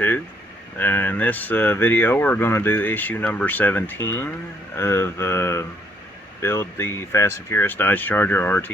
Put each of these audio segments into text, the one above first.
YouTube. In this video we're going to do issue number 17 of Build the Fast and Furious Dodge Charger RT.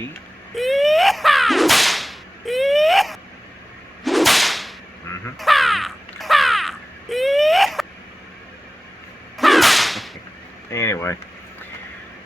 Anyway,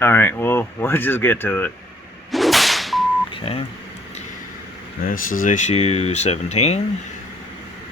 alright, well, we'll just get to it. Okay, this is issue 17.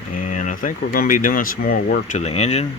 And I think we're going to be doing some more work to the engine,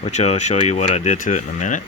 which I'll show you what I did to it in a minute.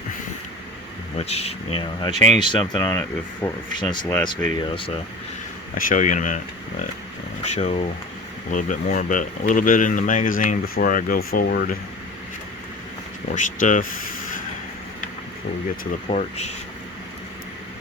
Which, you know, I changed something on it before since the last video, so I'll show you in a minute. But I'll show a little bit more about a little bit in the magazine before I go forward. Some more stuff before we get to the parts.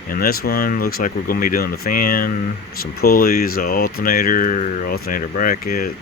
And this one looks like we're going to be doing the fan, some pulleys, an alternator bracket,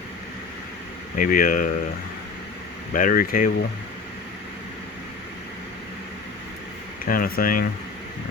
maybe a battery cable kind of thing.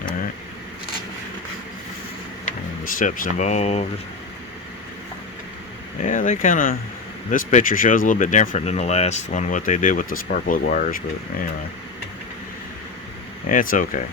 Alright. And the steps involved. Yeah, they kind of, this picture shows a little bit different than the last one, what they did with the spark plug wires, but anyway. It's okay.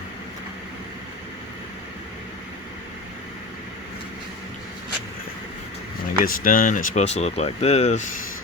When it gets done, it's supposed to look like this,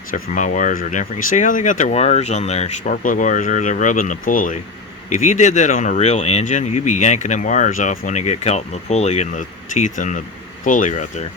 except for my wires are different. You see how they got their wires on their spark plug wires there? They're rubbing the pulley. If you did that on a real engine, you'd be yanking them wires off when they get caught in the pulley and the teeth in the pulley right there.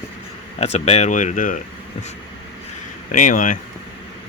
That's a bad way to do it. But anyway,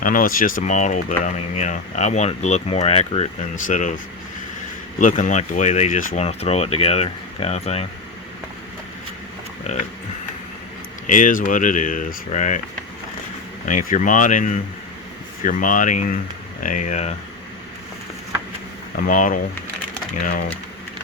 I know it's just a model, but I mean, you know, I want it to look more accurate instead of looking like the way they just want to throw it together kind of thing. But is what it is, right? I mean, if you're modding a model, you know,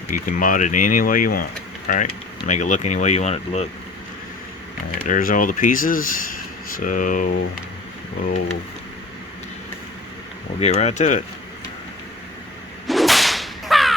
you can mod it any way you want, right? Make it look any way you want it to look. All right, there's all the pieces, so we'll get right to it.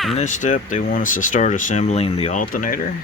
In this step, they want us to start assembling the alternator.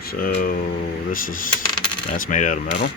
So that's made out of metal.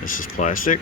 This is plastic.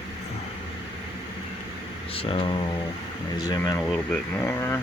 So let me zoom in a little bit more.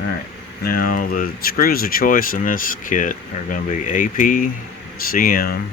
Alright, now the screws of choice in this kit are going to be AP, CM,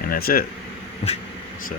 and that's it. So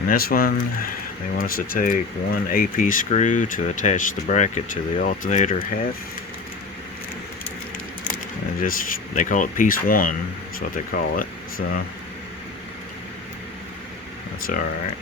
in this one, they want us to take one AP screw to attach the bracket to the alternator half. They call it piece one, that's what they call it, so that's alright.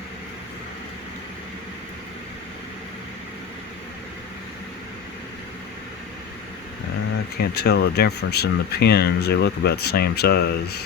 I can't tell the difference in the pins. They look about the same size,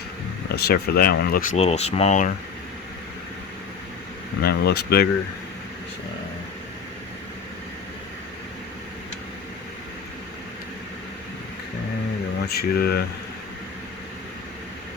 except for that one. It looks a little smaller, and that one looks bigger. So want you to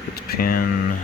put the pin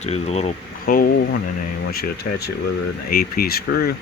through the little hole, and then they want you to attach it with an AP screw.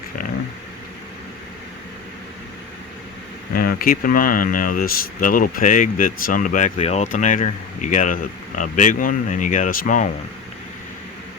Okay. Now keep in mind, now the little peg that's on the back of the alternator, you got a big one and you got a small one.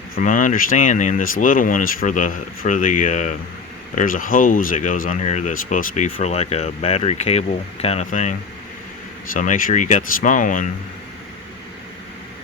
From my understanding, this little one is for the there's a hose that goes on here that's supposed to be for like a battery cable kind of thing. So make sure you got the small one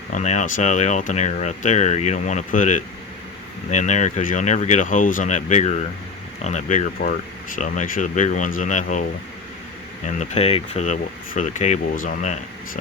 on the outside of the alternator right there. You don't want to put it in there because you'll never get a hose on that bigger part. So make sure the bigger one's in that hole, and the peg for the cable is on that. So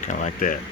kind of like that.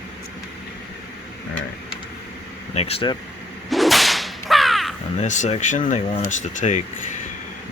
Alright, next step. On this section, they want us to take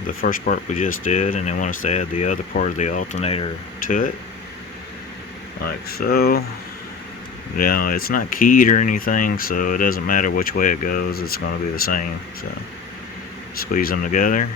the first part we just did, and they want us to add the other part of the alternator to it, like so. Now, it's not keyed or anything, so it doesn't matter which way it goes, it's going to be the same. So squeeze them together.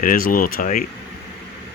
It is a little tight,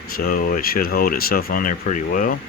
so it should hold itself on there pretty well,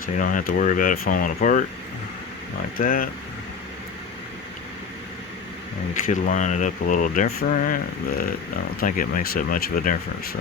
so you don't have to worry about it falling apart like that. And you could line it up a little different, but I don't think it makes that much of a difference.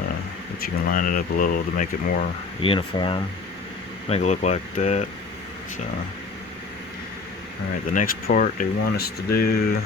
But you can line it up a little to make it more uniform, make it look like that. So, alright, the next part they want us to do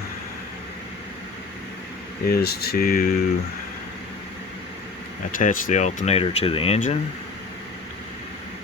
is to attach the alternator to the engine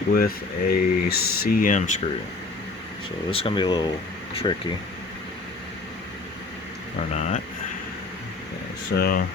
with a CM screw. So this is going to be a little tricky. Or not. Okay, so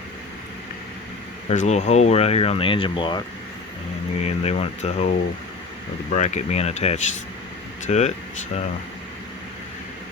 there's a little hole right here on the engine block, and they want the hole or the bracket being attached to it. So,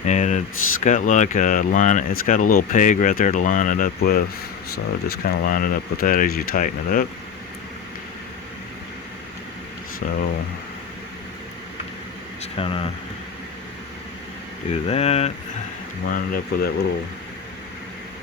and it's got like a line. It's got a little peg right there to line it up with. So just kind of line it up with that as you tighten it up. So just kind of do that. Line it up with that little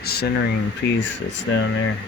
centering piece that's down there,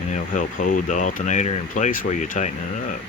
and it'll help hold the alternator in place while you're tightening it up.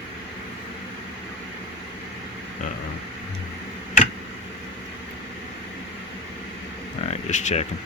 Alright, just checking.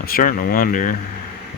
I'm starting to wonder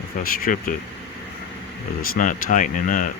if I stripped it, because it's not tightening up.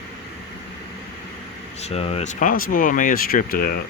So it's possible I may have stripped it out.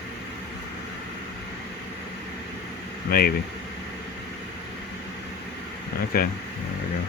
Maybe. Okay, there we go.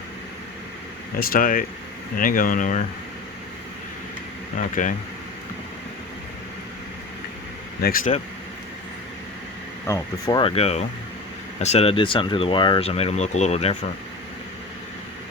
It's tight. It ain't going nowhere. Okay. Next step. Oh, before I go, I said I did something to the wires. I made them look a little different.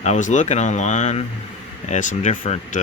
I was looking online at some different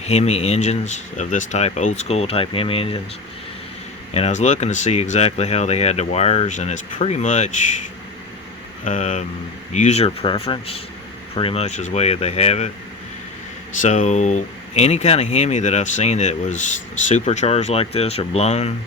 Hemi engines of this type, old school type Hemi engines, and I was looking to see exactly how they had the wires, and it's pretty much user preference, pretty much is the way they have it. So any kind of Hemi that I've seen that was supercharged like this or blown,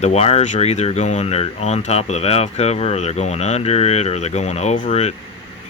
the wires are either going, they're on top of the valve cover, or they're going under it, or they're going over it,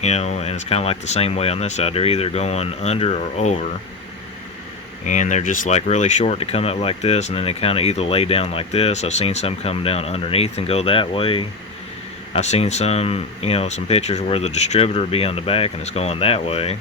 you know. And it's kind of like the same way on this side. They're either going under or over, and they're just like really short to come up like this, and then they kind of either lay down like this. I've seen some come down underneath and go that way. I've seen some, you know, some pictures where the distributor will be on the back and it's going that way.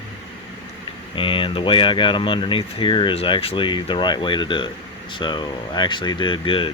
And the way I got them underneath here is actually the right way to do it. So I actually did good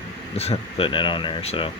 putting it on there. So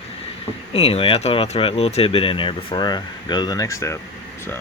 anyway, I thought I'd throw that little tidbit in there before I go to the next step. So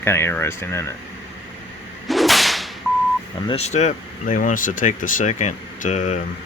kind of interesting, isn't it? On this step, they want us to take the second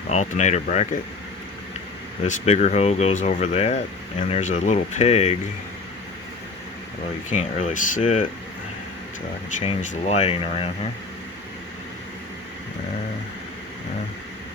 alternator bracket. This bigger hole goes over that, and there's a little peg. Well, you can't really see it, so I can change the lighting around here.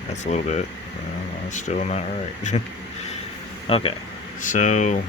That's a little bit. Well, that's still not right. Okay, so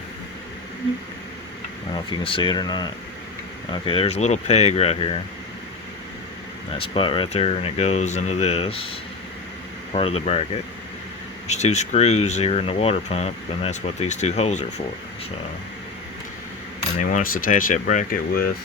I don't know if you can see it or not. Okay, there's a little peg right here. That spot right there, and it goes into this part of the bracket. There's two screws here in the water pump, and that's what these two holes are for. So, and they want us to attach that bracket with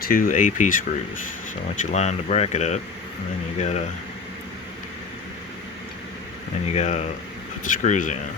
2 AP screws. So once you line the bracket up, then you gotta put the screws in.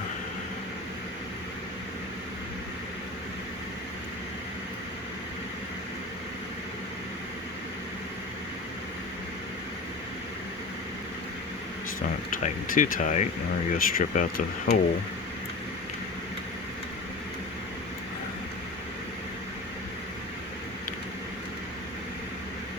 Just don't tighten too tight, or you'll strip out the hole.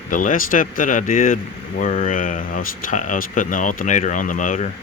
The last step that I did where I was putting the alternator on the motor,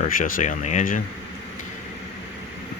or should I say on the engine,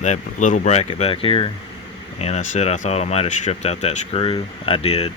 that little bracket back here, and I said I thought I might have stripped out that screw. I did.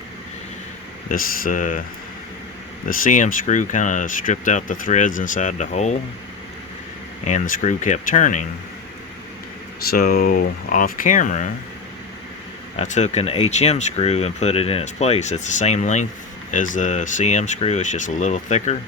This the CM screw kind of stripped out the threads inside the hole, and the screw kept turning. So off camera, I took an HM screw and put it in its place. It's the same length as the CM screw, it's just a little thicker.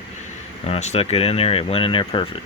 When I stuck it in there, it went in there perfect.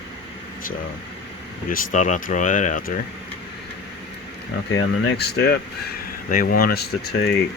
So I just thought I'd throw that out there. Okay, on the next step, they want us to take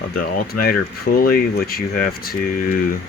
the alternator pulley, which you got 2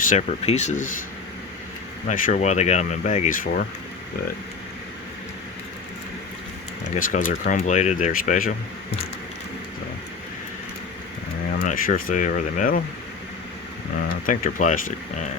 separate pieces. Not sure why they got them in baggies for, but I guess because they're chrome bladed, they're special. So, I'm not sure if they are they metal. I think they're plastic. Alright.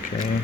Okay.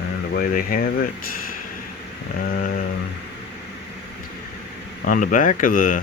And the way they have it, on the back of the,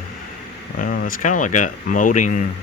well, it's kind of like got molding,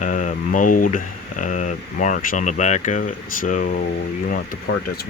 mold marks on the back of it. So you want the part that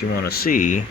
you want to see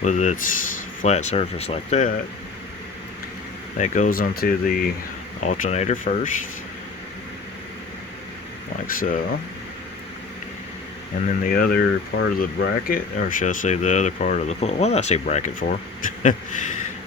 with its flat surface like that. That goes onto the alternator first, like so. And then the other part of the bracket, or should I say the other part of the pulley? What did I say bracket for?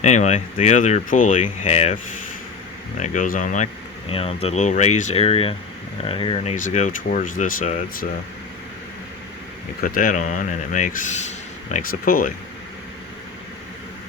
Anyway, the other pulley half, that goes on like, you know, the little raised area right here needs to go towards this side. So you put that on and it makes a pulley.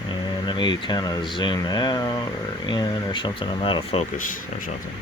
And let me kind of zoom out or in or something. I'm out of focus or something.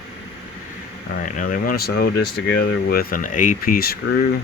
Alright, now they want us to hold this together with an AP screw.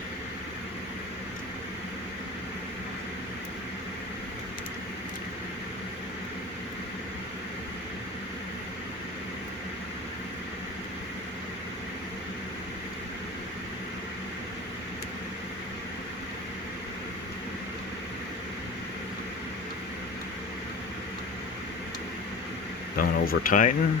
Don't over tighten.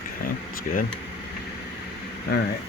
Okay, that's good. Alright,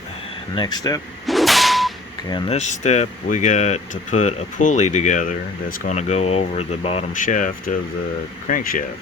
next step. Okay, on this step we got to put a pulley together that's going to go over the bottom shaft of the crankshaft.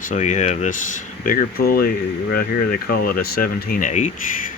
So you have this bigger pulley right here, they call it a 17H,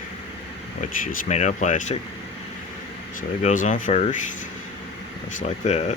which is made out of plastic. So it goes on first, just like that.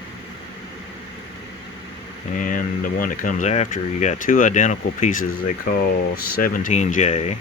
And the one that comes after, you got two identical pieces they call 17J.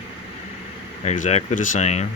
They're exactly the same.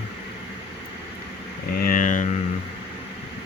And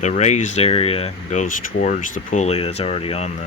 the raised area goes towards the pulley that's already on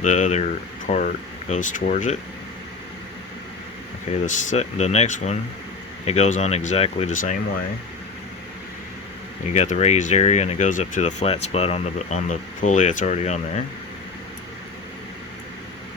the other part goes towards it. Okay, the next one, it goes on exactly the same way. You got the raised area and it goes up to the flat spot on the pulley that's already on there.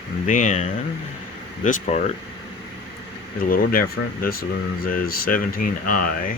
And then this part is a little different. This one is 17I.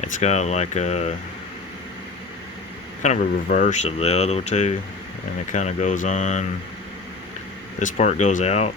It's got like a kind of a reverse of the other two, and it kind of goes on. This part goes out,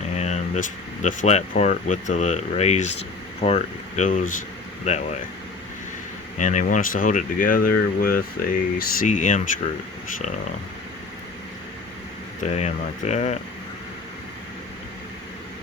and the flat part with the raised part goes that way. And they want us to hold it together with a CM screw. So that in like that,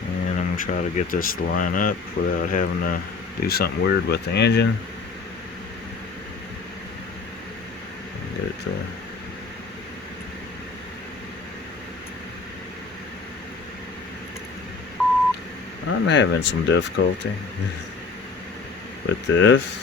and I'm gonna try to get this to line up without having to do something weird with the engine. Get it to I'm having some difficulty with this.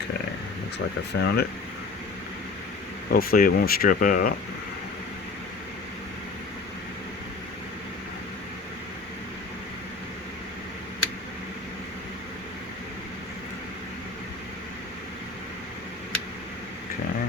Okay, looks like I found it. Hopefully it won't strip out. Okay,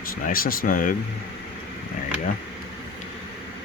it's nice and snug. There you go.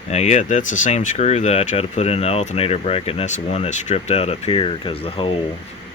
Now, yeah, that's the same screw that I tried to put in the alternator bracket, and that's the one that stripped out up here because the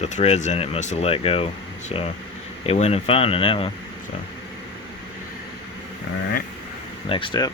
threads in it must have let go. So it went in fine in that one. So, alright, next step.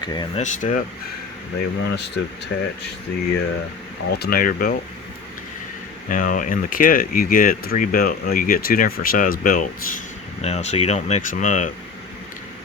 Okay, in this step, they want us to attach the alternator belt. Now, in the kit, you get you get two different size belts. Now, so you don't mix them up.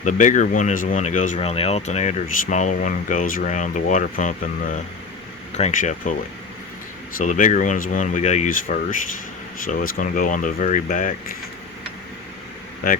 The bigger one is the one that goes around the alternator. The smaller one goes around the water pump and the crankshaft pulley. So the bigger one is the one we gotta use first. So it's gonna go on the very back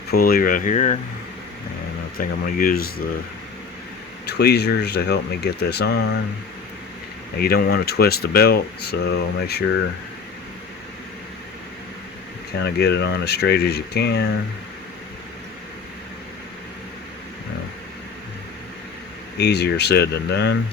pulley right here. And I think I'm gonna use the tweezers to help me get this on. Now, you don't want to twist the belt, so make sure you kind of get it on as straight as you can. easier said than done.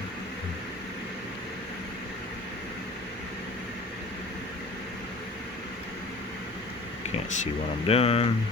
Can't see what I'm doing.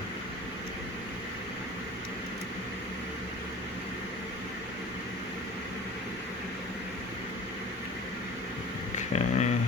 Okay.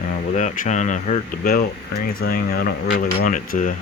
Now, without trying to hurt the belt or anything, I don't really want it to,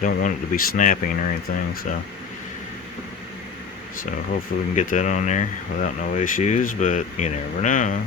be snapping or anything, so hopefully we can get that on there without no issues, but you never know.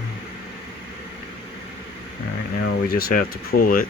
Alright, now we just have to pull it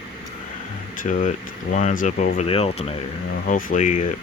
till it lines up over the alternator. Now, hopefully it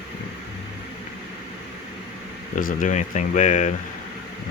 doesn't do anything bad,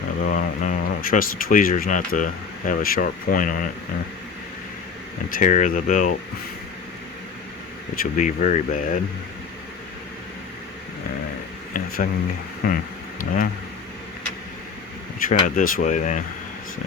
although I don't know. I don't trust the tweezers not to have a sharp point on it and tear the belt, which will be very bad. Alright, and if I can, well, I'll try it this way then. So,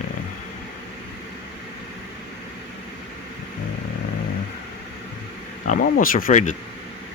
I'm almost afraid to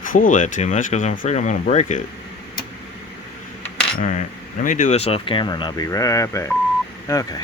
pull that too much because I'm afraid I'm going to break it. Alright, let me do this off camera and I'll be right back. Okay.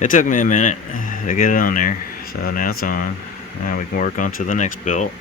It took me a minute to get it on there, so now it's on. Now we can work on to the next belt.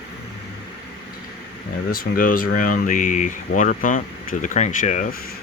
Now this one goes around the water pump to the crankshaft.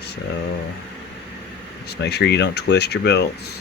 So just make sure you don't twist your belts.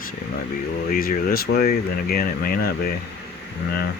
See, it might be a little easier this way, then again it may not be. No.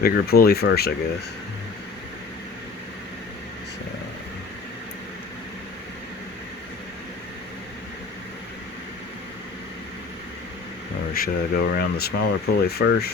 Bigger pulley first, I guess. Or should I go around the smaller pulley first?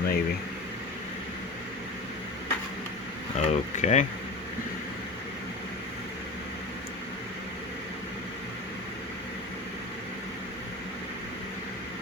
Maybe. Okay.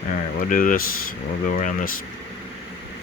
Alright, we'll do this. We'll go around this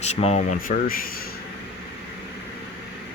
small one first.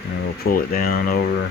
And we'll pull it down over.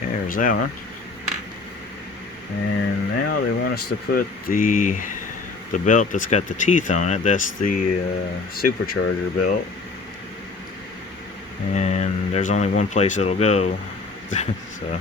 There's that one. And now they want us to put the belt that's got the teeth on it. That's the supercharger belt. And there's only one place it'll go. So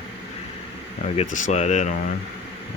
I'll get to slide that on.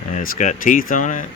And it's got teeth on it.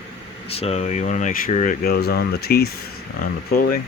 So you want to make sure it goes on the teeth on the pulley.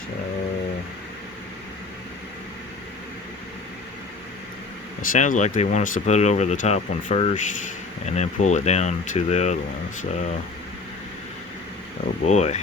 So it sounds like they want us to put it over the top one first and then pull it down to the other one. So, oh boy.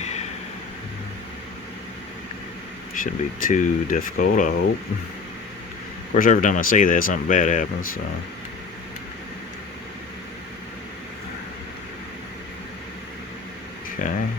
Shouldn't be too difficult, I hope. Of course, every time I say that, something bad happens, so. Okay.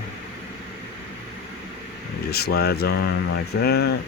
It just slides on like that.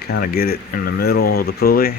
Kind of get it in the middle of the pulley.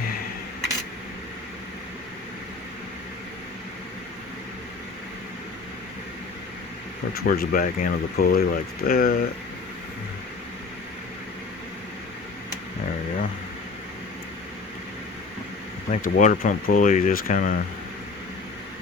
Or towards the back end of the pulley like that. There we go. I think the water pump pulley just kind of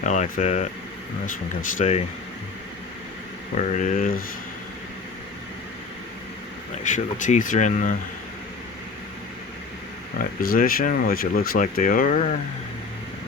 got like that. And this one can stay where it is. Make sure the teeth are in the right position, which it looks like they are.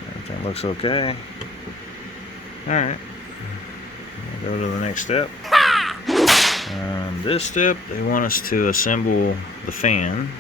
Everything looks okay. Alright. We'll go to the next step. This step, they want us to assemble the fan.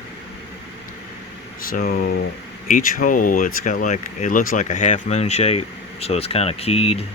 So each hole, it's got like, it looks like a half moon shape, so it's kind of keyed.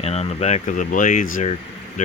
And on the back of the blades, they're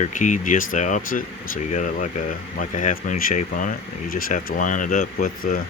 keyed just the opposite. So you got it like a half moon shape on it. You just have to line it up with the,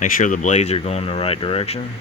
make sure the blades are going the right direction.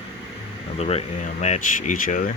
Match each other.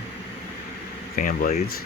Fan blades.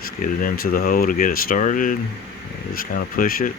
Just get it into the hole to get it started. Just kind of push it.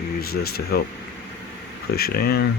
Use this to help push it in.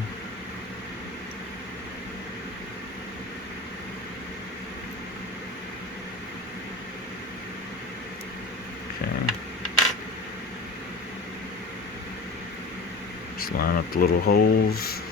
Just line up the little holes.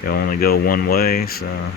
They'll only go one way, so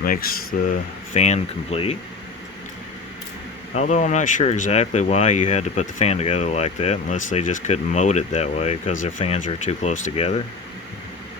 makes the fan complete. Although I'm not sure exactly why you had to put the fan together like that, unless they just couldn't mode it that way because their fans are too close together.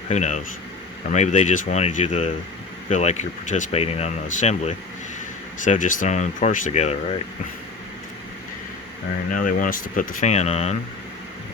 Who knows? Or maybe they just wanted you to feel like you're participating on an assembly instead of just throwing parts together, right? Alright, now they want us to put the fan on,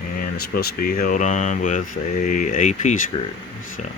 and it's supposed to be held on with a AP screw. So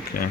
okay.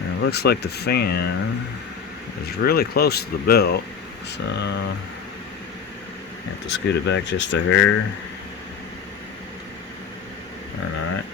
And it looks like the fan is really close to the belt, so I have to scoot it back just a hair. Or not.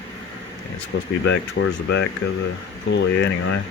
It's supposed to be back towards the back of the pulley anyway.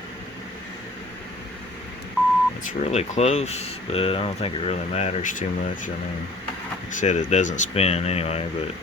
It's really close, but I don't think it really matters too much. I mean, like I said, it doesn't spin anyway, but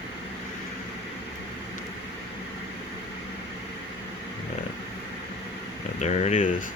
there it is.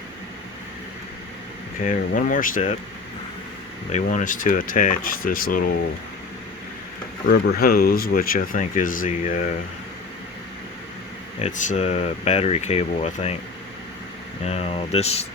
Okay, one more step. They want us to attach this little rubber hose, which I think is the it's a battery cable, I think. Now this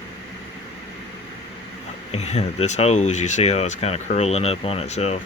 this hose, you see how it's kind of curling up on itself,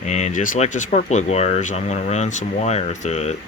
and just like the spark plug wires, I'm going to run some wire through it.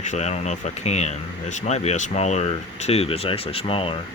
Actually, I don't know if I can. This might be a smaller tube. It's actually smaller.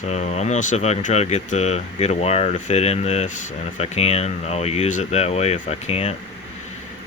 So I'm gonna see if I can try to get a wire to fit in this, and if I can, I'll use it that way. If I can't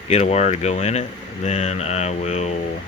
get a wire to go in it, then I will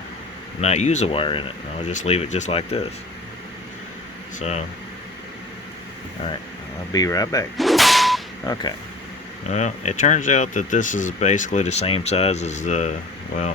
not use a wire in it. I'll just leave it just like this. So, alright, I'll be right back. Okay. Well, it turns out that this is basically the same size as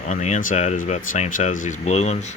on the inside is about the same size as these blue ones,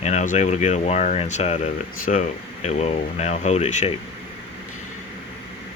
and I was able to get a wire inside of it, so it will now hold its shape.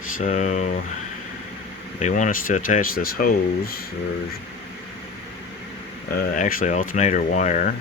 So they want us to attach this hose, or actually alternator wire.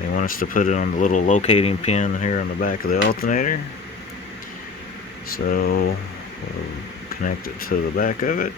They want us to put it on the little locating pin here on the back of the alternator. So we'll connect it to the back of it.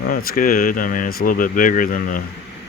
Well, it's good. I mean, it's a little bit bigger than the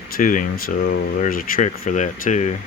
tubing, so there's a trick for that too.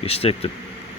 You stick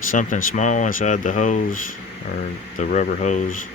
something small inside the hose, or the rubber hose,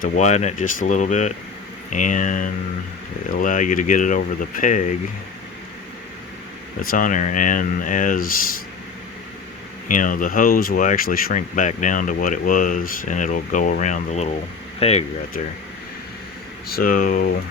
to widen it just a little bit, and it'll allow you to get it over the peg that's on there. And as you know, the hose will actually shrink back down to what it was, and it'll go around the little peg right there. So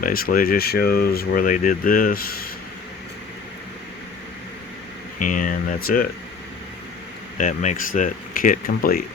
basically it just shows where they did this, and that's it. That makes that kit complete.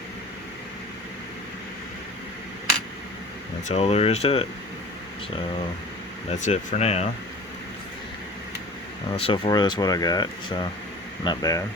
That's all there is to it. So that's it for now. So far that's what I got, so not bad.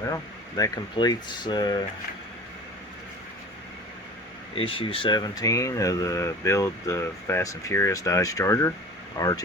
Well, that completes issue 17 of the Build the Fast and Furious Dodge Charger RT.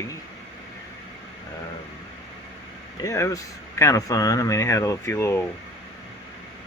Yeah, it was kind of fun. I mean, it had a few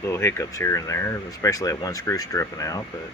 little hiccups here and there, especially that one screw stripping out, but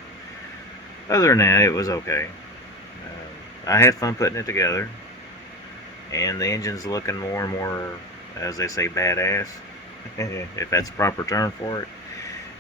other than that, it was okay. I had fun putting it together, and the engine's looking more and more, as they say, badass, if that's the proper term for it.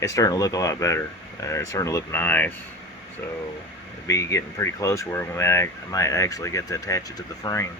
It's starting to look a lot better. It's starting to look nice, so it'll be getting pretty close where I might actually get to attach it to the frame.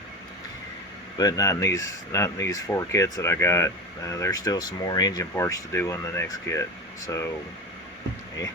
but not in these 4 kits that I got. There's still some more engine parts to do on the next kit, so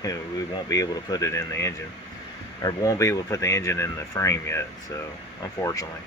we won't be able to put it in the engine, or won't be able to put the engine in the frame yet. So unfortunately,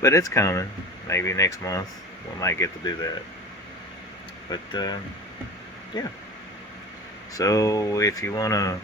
but it's coming. Maybe next month we might get to do that. But yeah. So if you wanna,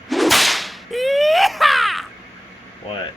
what?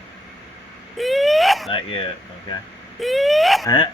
Not yet. Okay. Huh?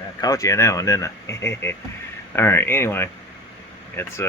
I caught you on that one, didn't I? All right. Anyway, it's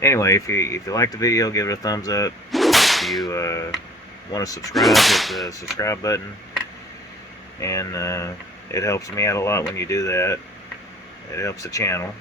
anyway, if you like the video, give it a thumbs up. If you want to subscribe, hit the subscribe button, and it helps me out a lot when you do that. It helps the channel.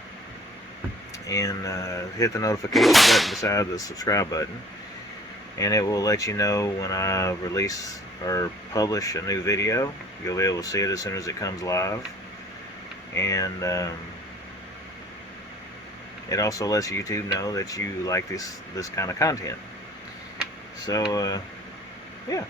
And hit the notification button beside the subscribe button, and it will let you know when I release or publish a new video. You'll be able to see it as soon as it comes live. And it also lets YouTube know that you like this kind of content. So yeah.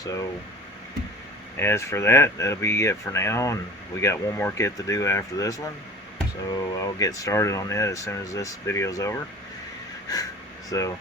So as for that, that'll be it for now, and we got one more kit to do after this one. So I'll get started on that as soon as this video's over. So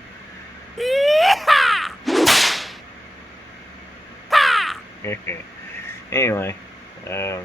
anyway, yeah,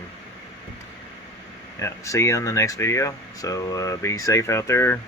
see you on the next video. So be safe out there,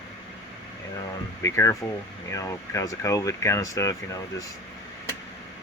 you know, and be careful, you know, because of COVID kind of stuff, you know, just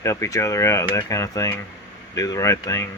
help each other out, that kind of thing. Do the right thing,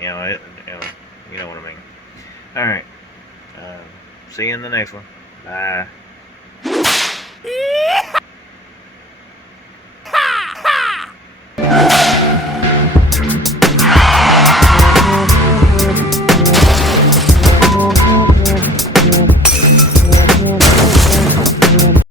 you know, you know what I mean. Alright, see you in the next one. Bye.